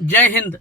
जय हिंद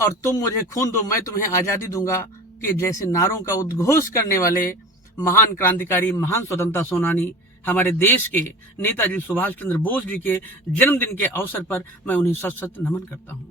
और तुम मुझे खून दो मैं तुम्हें आजादी दूंगा कि जैसे नारों का उद्घोष करने वाले महान क्रांतिकारी, महान स्वतंत्रता सेनानी हमारे देश के नेताजी सुभाष चंद्र बोस जी के जन्मदिन के अवसर पर मैं उन्हें सत सत नमन करता हूं।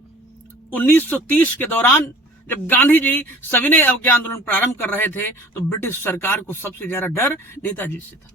1930 के दौरान जब गांधी जी सविनय अवज्ञा आंदोलन प्रारंभ कर रहे थे तो ब्रिटिश सरकार को सबसे ज्यादा डर नेताजी से था।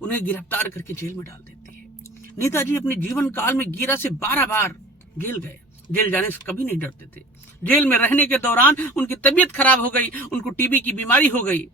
उन्हें गिरफ्तार करके जेल में डाल देती है। नेताजी अपने जीवन काल में 11 से 12 बार जेल गए। जेल जाने से कभी नहीं डरते थे। जेल में रहने के दौरान उनकी तबीयत खराब हो गई, उनको टीबी की बीमारी हो गई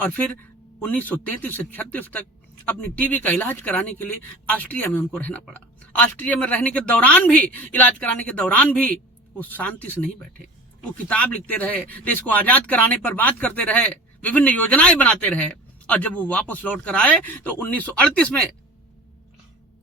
और फिर 1933 से 36 तक अपनी टीबी का इलाज कराने के लिए ऑस्ट्रिया में उनको रहना पड़ा। ऑस्ट्रिया में रहने के दौरान भी, इलाज कराने के दौरान भी वो शांति से नहीं बैठे। वो किताब लिखते रहे, देश को आजाद कराने पर बात करते रहे, विभिन्न योजनाएं बनाते रहे और जब वो वापस लौट कर आए तो 1938 में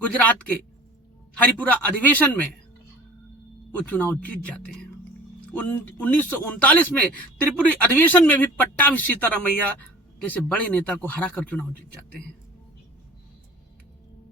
गुजरात के हरिपुरा अधिवेशन में वो चुनाव जीत जाते हैं। 1939 में त्रिपुरी अधिवेशन में भी पट्टाभी सीतारामैया जैसे बड़े नेता को हराकर चुनाव जीत जाते हैं।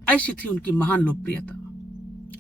ऐसी थी उनकी महान लोकप्रियता।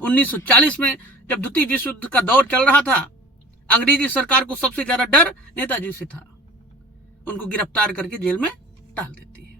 1940 में जब द्वितीय विश्व युद्ध का दौर चल रहा था, अंग्रेजी सरकार को सबसे ज्यादा डर नेताजी से था। उनको गिरफ्तार करके जेल में डाल देती है।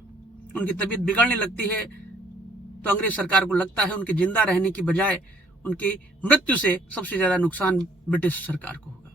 उनकी तबीयत बिगड़ने लगती है तो अंग्रेज सरकार को लगता है उनके जिंदा रहने की बजाय उनकी मृत्यु से सबसे ज्यादा नुकसान ब्रिटिश सरकार को होगा,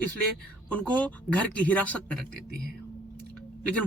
इसलिए उनको घर की हिरासत में रख देती है। लेकिन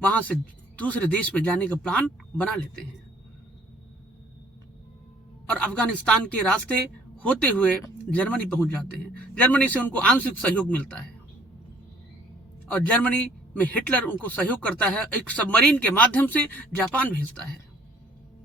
वहां से दूसरे देश में जाने का प्लान बना लेते हैं और अफगानिस्तान के रास्ते होते हुए जर्मनी पहुंच जाते हैं। जर्मनी से उनको आंशिक सहयोग मिलता है और जर्मनी में हिटलर उनको सहयोग करता है। एक सबमरीन के माध्यम से जापान भेजता है।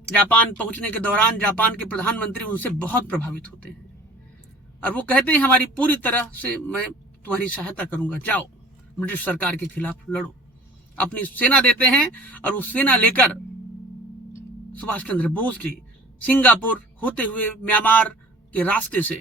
जापान पहुंचने के दौरान जापान के प्रधानमंत्री उनसे बहुत प्रभावित होते हैं और वो कहते हैं हमारी पूरी तरह से मैं तुम्हारी सहायता करूंगा, जाओ ब्रिटिश सरकार के खिलाफ लड़ो। अपनी सेना देते हैं और वो सेना लेकर सुभाष चंद्र बोस जी सिंगापुर होते हुए म्यांमार के रास्ते से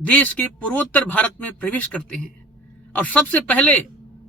देश के पूर्वोत्तर भारत में प्रवेश करते हैं और सबसे पहले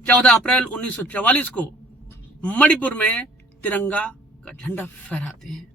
14 अप्रैल 1944 को मणिपुर में तिरंगा का झंडा फहराते हैं।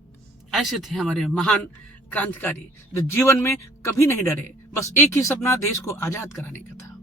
ऐसे थे हमारे महान क्रांतिकारी जो जीवन में कभी नहीं डरे, बस एक ही सपना देश को आजाद कराने का था।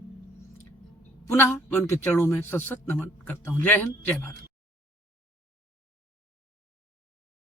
पुनः मैं उनके चरणों में सत सत नमन करता हूं। जय हिंद, जय भारत।